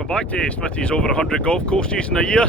welcome back to Smithy's over 100 golf courses in a year,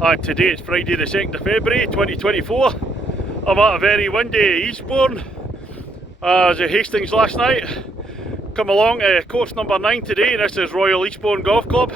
and today it's Friday the 2nd of February 2024. I'm at a very windy Eastbourne. I was at Hastings last night. Come along course number 9 today, and this is Royal Eastbourne Golf Club.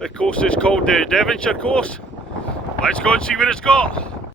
The course is called the Devonshire course. Let's go and see what it's got.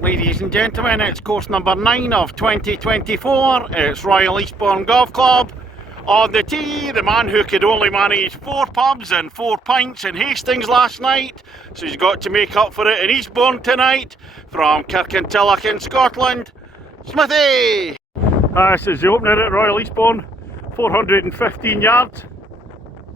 Ladies and gentlemen, it's course number 9 of 2024. It's Royal Eastbourne Golf Club. On the tee, the man who could only manage 4 pubs and 4 pints in Hastings last night, so he's got to make up for it in Eastbourne tonight. From Kirkintilloch in Scotland, Smithy! This is the opener at Royal Eastbourne, 415 yards.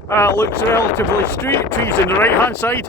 Looks relatively straight, trees on the right hand side,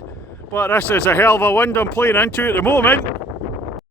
but this is a hell of a wind I'm playing into at the moment.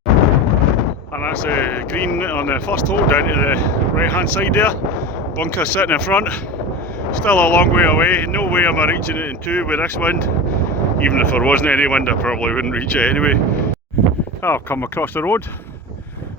And that's a green on the first hole down to the right hand side there. Bunker sitting in front, still a long way away, no way am I reaching it in 2 with this wind. Even if there wasn't any wind, I probably wouldn't reach it anyway. I'll come across the road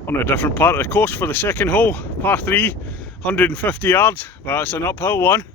on a different part of the course for the second hole, par 3, 150 yards, but it's an uphill one.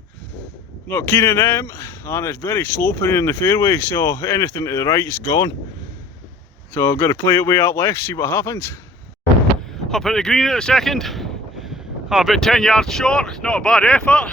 Not keen on them, and it's very sloping in the fairway, so anything to the right is gone. So I've got to play it way up left, see what happens. Up at the green at the second. About 10 yards short, not a bad effort.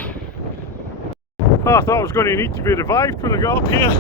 I thought I was going to need to be revived when I got up here.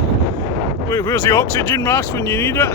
Wait, where's the oxygen mask when you need it?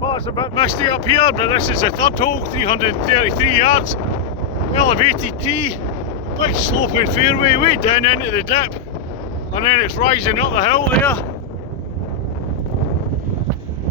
Well, it's a bit misty up here, but this is the third hole, 333 yards. Elevated tee, big sloping fairway, way down into the dip. And then it's rising up the hill there.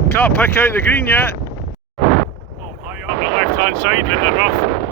Can't pick out the green yet. Oh, high up the left hand side in the rough.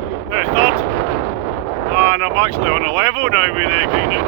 Third, and I'm actually on a level now with the green. It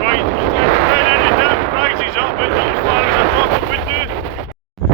rises up, but not as far as I thought it would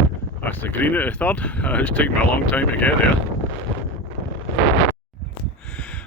do. That's the green at the third. It's taken me a long time to get there.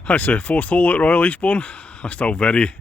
That's the fourth hole at Royal Eastbourne. A still very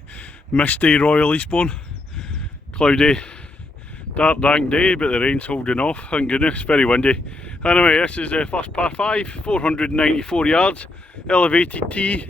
misty Royal Eastbourne. Cloudy, dark dank day, but the rain's holding off, thank goodness, very windy. Anyway, this is the first par 5, 494 yards, elevated tee,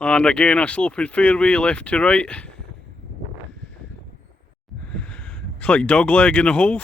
and again a sloping fairway left to right. It's like dogleg in the hole,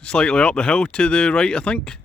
slightly up the hill to the right I think.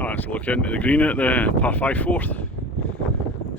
Let's look into the green at the par 5 fourth,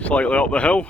slightly up the hill.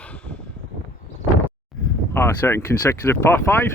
Second consecutive par 5,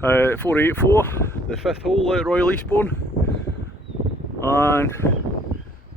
484, the fifth hole at Royal Eastbourne. And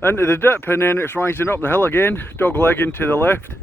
into the dip, and then it's rising up the hill again, doglegging to the left,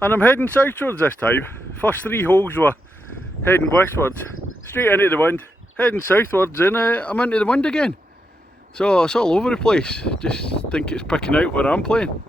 and I'm heading southwards this time. First 3 holes were heading westwards, straight into the wind, heading southwards, and I'm into the wind again. So it's all over the place, just think it's picking out where I'm playing.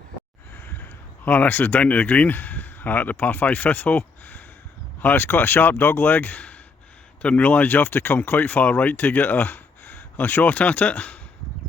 And this is down to the green at the par 5 fifth hole. It's quite a sharp dogleg, didn't realise you have to come quite far right to get a shot at it.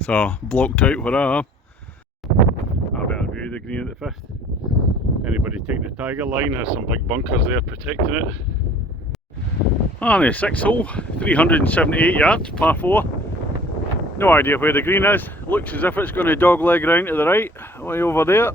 So blocked out where I am. A better view of the green at the fifth. Anybody taking the tiger line has some big bunkers there protecting it. And the sixth hole, 378 yards, par 4. No idea where the green is. Looks as if it's going to dogleg round to the right, way over there.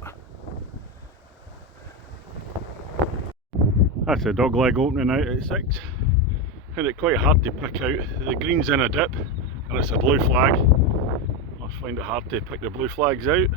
That's a dogleg opening out at 6. Found it quite hard to pick out. The green's in a dip and it's a blue flag. I find it hard to pick the blue flags out.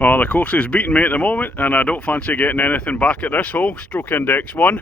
Well, the course is beating me at the moment, and I don't fancy getting anything back at this hole. Stroke index 1.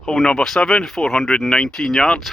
Hole number 7, 419 yards.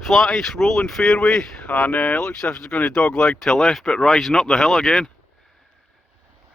Flattish rolling fairway, and it looks as if it's going to dogleg to the left, but rising up the hill again.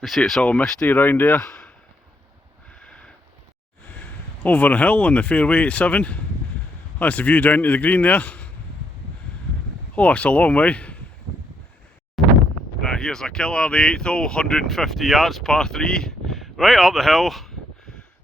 You see it's all misty around there. Over the hill on the fairway at 7. That's the view down to the green there. Oh, it's a long way. Now here's a killer, the 8th hole, 150 yards, par 3. Right up the hill.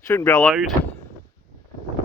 Shouldn't be allowed.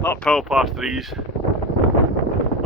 Uphill par 3s.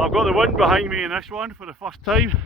I've got the wind behind me in this one for the first time.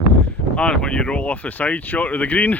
And when you roll off the side, short of the green,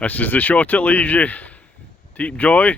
this is the shot that leaves you. Deep joy.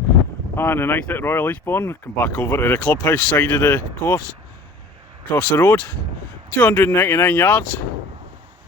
And the 9th at Royal Eastbourne. Come back over to the clubhouse side of the course. Across the road. 299 yards.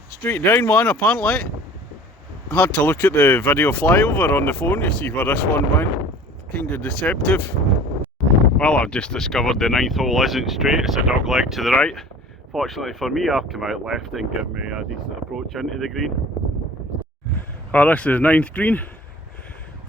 Straight down one apparently. I had to look at the video flyover on the phone to see where this one went. kind of deceptive. Well, I've just discovered the 9th hole isn't straight, it's a dog leg to the right. Fortunately for me, I've come out left and give me a decent approach into the green. This is 9th green.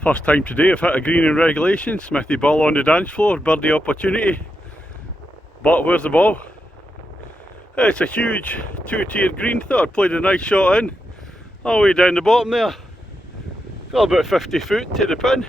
First time today I've hit a green in regulation. Smithy ball on the dance floor, birdie opportunity. But where's the ball? It's a huge 2-tiered green. Thought I'd played a nice shot in. All the way down the bottom there. Got about 50 foot to the pin.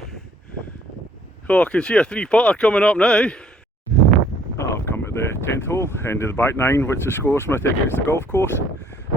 So I can see a 3-putter coming up now. I've come to the 10th hole, end of the back 9, which is the score Smithy against the golf course.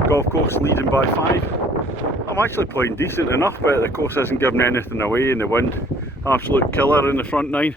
Golf course leading by 5. I'm actually playing decent enough, but the course isn't giving anything away, and the wind, absolute killer in the front 9.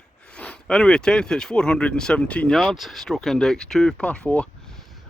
Anyway, 10th, it's 417 yards, stroke index 2, par 4,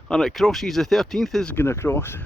and it crosses the 13th, is going to cross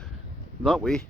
that way.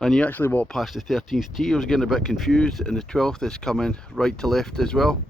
And you actually walk past the 13th tee. I was getting a bit confused, and the 12th is coming right to left as well.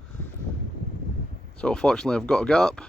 So fortunately I've got a gap.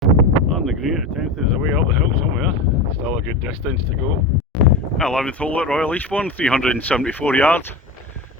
And the green at 10th is away up the hill somewhere. Still a good distance to go. 11th hole at Royal Eastbourne, 374 yards.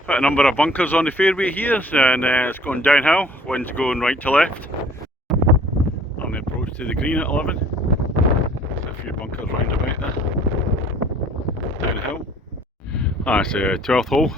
Put a number of bunkers on the fairway here, and it's going downhill. Wind's going right to left. And the approach to the green at 11. There's a few bunkers round about there. Downhill. That's the 12th hole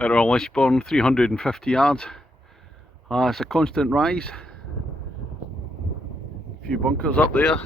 at Royal Eastbourne, 350 yards. It's a constant rise. A few bunkers up there.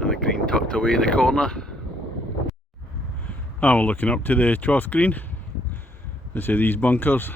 And the green tucked away in the corner. We're looking up to the 12th green. You see these bunkers.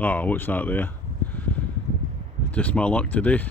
Oh, what's that there? Just my luck today.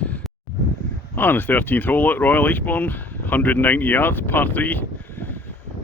And the 13th hole at Royal Eastbourne, 190 yards, par 3.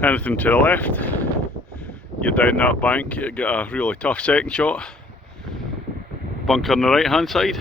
Anything to the left, you're down that bank, you get a really tough second shot. Bunker on the right hand side.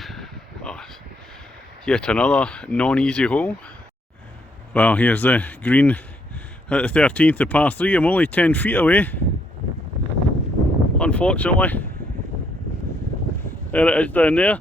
Yet another non-easy hole. Well, here's the green at the 13th, the par 3. I'm only 10 feet away, unfortunately. There it is down there.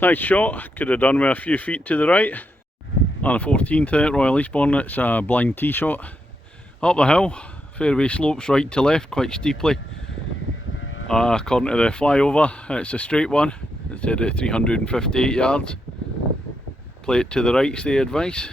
Nice shot, could have done with a few feet to the right. On the 14th at Royal Eastbourne, it's a blind tee shot. Up the hill, fairway slopes right to left quite steeply. According to the flyover, it's a straight one. It's at 358 yards. Play it to the right's the advice.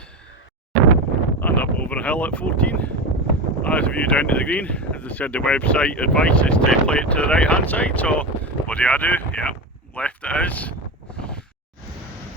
And up over the hill at 14. As a view down to the green. As I said, the website advice is to play it to the right hand side, so what do I do? Yeah, left it is.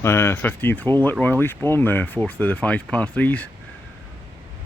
15th hole at Royal Eastbourne, the 4th of the 5 par 3s.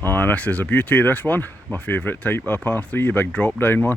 And this is a beauty, this one. My favourite type of par 3, a big drop down one.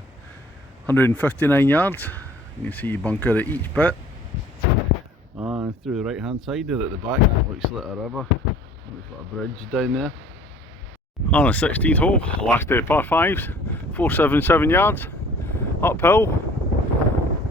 159 yards. You can see bunker at each bit. And through the right hand side there at the back, that looks like a river. Looks like a bridge down there. On the 16th hole, last day of par 5s, 477 yards. Uphill.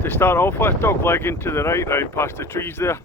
To start off with, dog legging to the right, round past the trees there.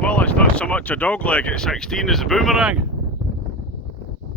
Well, it's not so much a dog leg at 16 as a boomerang.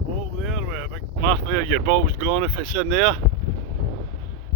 Over there with a big mark there, your ball's gone if it's in there.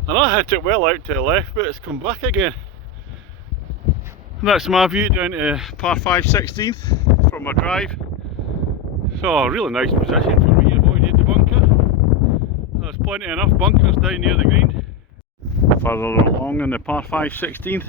And I hit it well out to the left, but it's come back again. And that's my view down to par 5 16th from my drive. So a really nice position for me, avoided the bunker. There's plenty enough bunkers down near the green. Further along in the par 5 16th.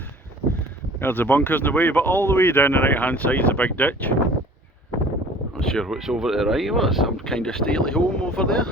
There's the bunkers in the way, but all the way down the right hand side is a big ditch. Not sure what's over to the right, but some kind of stately home over there.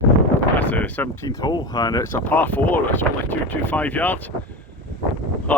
That's the 17th hole, and it's a par 4, it's only 225 yards.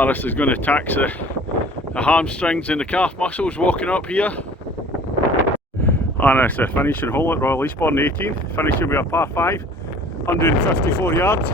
This is going to tax the hamstrings and the calf muscles walking up here. And it's the finishing hole at Royal Eastbourne, 18th, finishing with a par 5, 154 yards.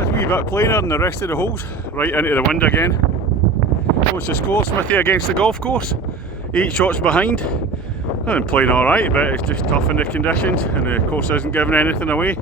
It's a wee bit plainer than the rest of the holes, right into the wind again. What's the score? Smithy against the golf course, 8 shots behind. I'm playing alright, but it's just tough in the conditions and the course isn't giving anything away.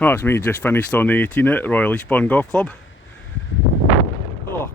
That's me just finished on the 18 at Royal Eastbourne Golf Club.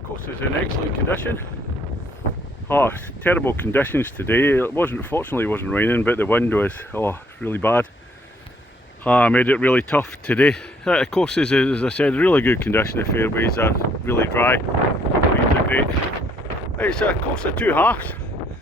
Course is in excellent condition. Terrible conditions today. Fortunately it wasn't raining, but the wind was really bad. I made it really tough today. The course is, as I said, really good condition. The fairways are really dry. The greens are great. It's a course of 2 halves.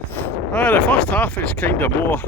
The first half is kind of more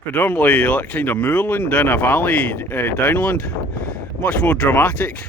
predominantly like kind of moorland in a valley, downland, much more dramatic,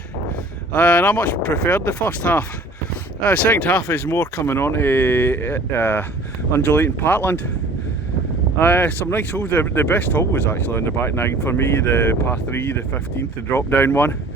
and I much preferred the first half. Second half is more coming on to undulating parkland. Some nice holes. The best hole was actually on the back nine for me, the par 3, the 15th, the drop down one.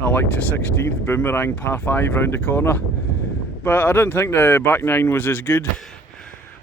I liked the 16th boomerang par 5 round the corner, but I didn't think the back nine was as good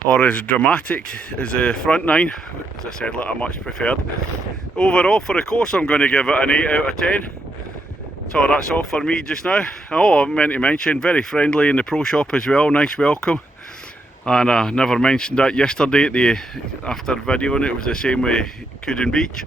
or as dramatic as the front nine. As I said, like, I much preferred. Overall for the course I'm going to give it an 8 out of 10. So that's all for me just now. Oh, I meant to mention, very friendly in the pro shop as well, nice welcome. And I never mentioned that yesterday after videoing it was the same with Cooden Beach.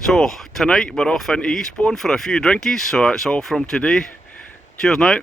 So tonight we're off into Eastbourne for a few drinkies, so that's all from today. Cheers now.